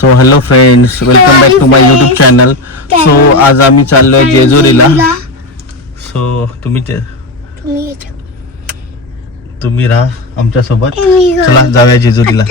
So hello friends, welcome back to my YouTube channel. So आज आम्ही चाललोय जेजुरीला. सो तुम्ही राहा आमच्या सोबत. चला जाऊया जेजुरीला.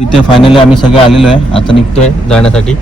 इथे फायनली आम्ही सगळे आलेलो आहे. आता निघतोय जाण्यासाठी.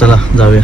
चला जाऊया.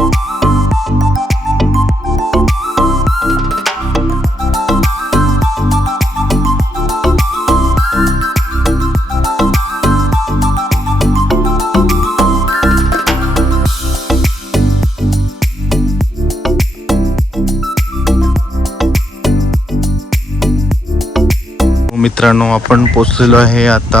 मित्रांनो, आपण पोचलेलो आहे आता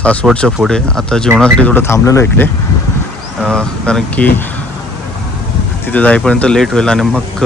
सासवडच्या पुढे. आता जेवणासाठी थोडं थांबलेलो आहे इकडे, कारण की तिथे जाईपर्यंत लेट होईल आणि मग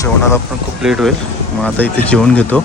जेवणाला पण खूप लेट होईल. मग आता इथे जेवण घेतो.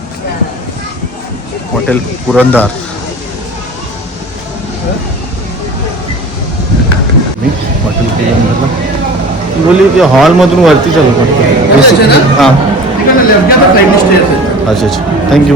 हॉटेल पुरंदर. मी हॉटेल पुरंदरला बोली की हॉलमधून वरती चालू करतो. हां, अच्छा अच्छा, थँक्यू.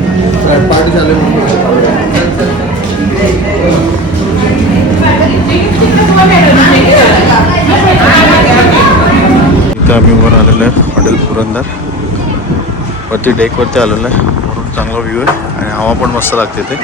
इथं आम्ही वर आलेलो आहे हॉटेल पुरंदर. वरती डेकवरती आलेलो आहे. वरून चांगला व्ह्यू आहे आणि हवा पण मस्त लागते ते.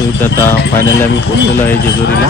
इथं आता फायनली आम्ही पोचलेलो आहे जेजुरीला.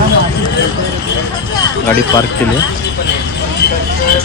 गाडी पार्क केली आहे.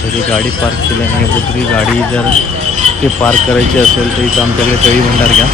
तरी गाडी पार्क केल्याने कुठली गाडी जर ते पार्क करायची असेल तर इथं आमच्याकडे तळी भंडार घ्या,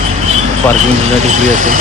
पार्किंगसाठी फ्री असेल.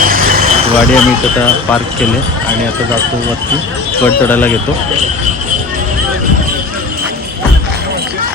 गाडी आम्ही इथं आता पार्क केली आणि आता जातो वरती. गड चढायला घेतो.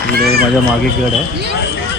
इकडे माझ्या मागे गड आहे.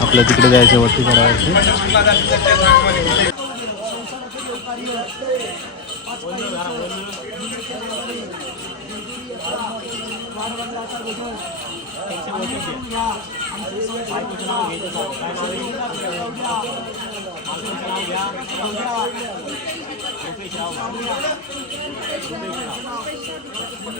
आपल्या तिकडे जायचं वरती गडावरती.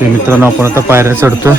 ते मित्रांनो, आपण आता पायऱ्या चढतोय.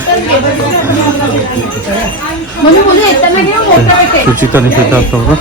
सुचिता निकिता बरोबर.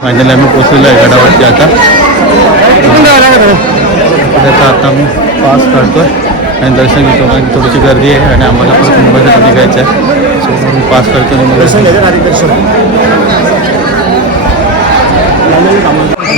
फायनली आम्ही पोचलेलो आहे गडावरती. आता आता आम्ही पास काढतोय आणि दर्शन घेतो. कारण थोडीशी गर्दी आहे आणि आम्हाला परत मुंबईसाठी निघायचं आहे. सो मी पास काढतो.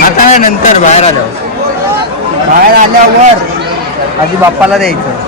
आता नंतर बाहेर आल्यावर आधी बाप्पाला द्यायचं.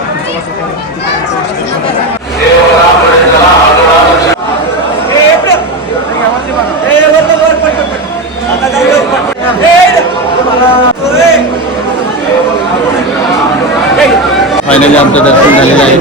फायनली आमचं दर्शन झालेलं आहे.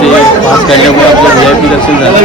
ते पास काढल्यामुळे आपलं VIP दर्शन झालं.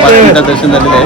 पार्किंगचं दर्शन झालेलं आहे.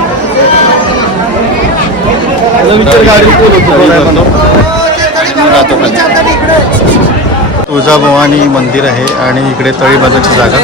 तुळजाभवानी मंदिर आहे आणि इकडे तळी बांधण्याची जागा.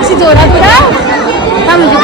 अशी जोरात उडा का म्हणजे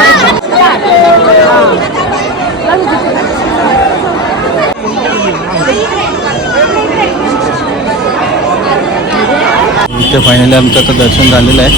इथे फायनली आमचं आता दर्शन झालेलं आहे.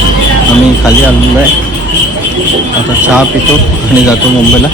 आम्ही खाली आलेलो आहे. आता चहा पितो आणि जातो मुंबईला.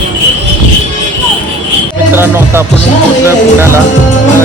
मित्रांनो आता आपण पोहोचलो पुण्याला.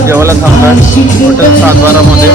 जेवायला थांबला हॉटेल सातबारामध्ये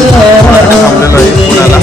थांबलेलो आहे पुण्याला.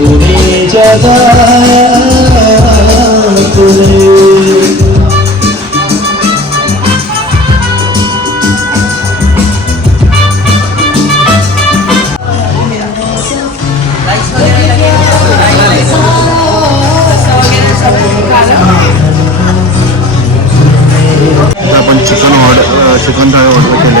आपण चिकन थाळी ऑर्डर केले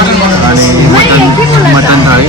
आणि मटन थाळी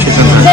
चिकन थाळी.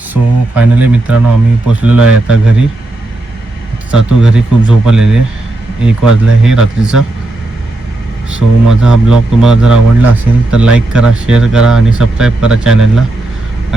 सो फायनली मित्रांनो आम्ही पोचलेलो आहे आता घरी. जातो घरी. खूप झोप आलेली आहे. 1 वाजला आहे रात्रीचा. सो माझा हा ब्लॉग तुम्हाला जर आवडला असेल तर लाईक करा, शेअर करा आणि सबस्क्राईब करा चॅनलला.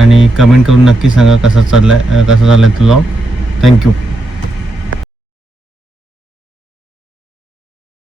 आणि कमेंट करून नक्की सांगा कसा चालला आहे तो ब्लॉग. थँक्यू.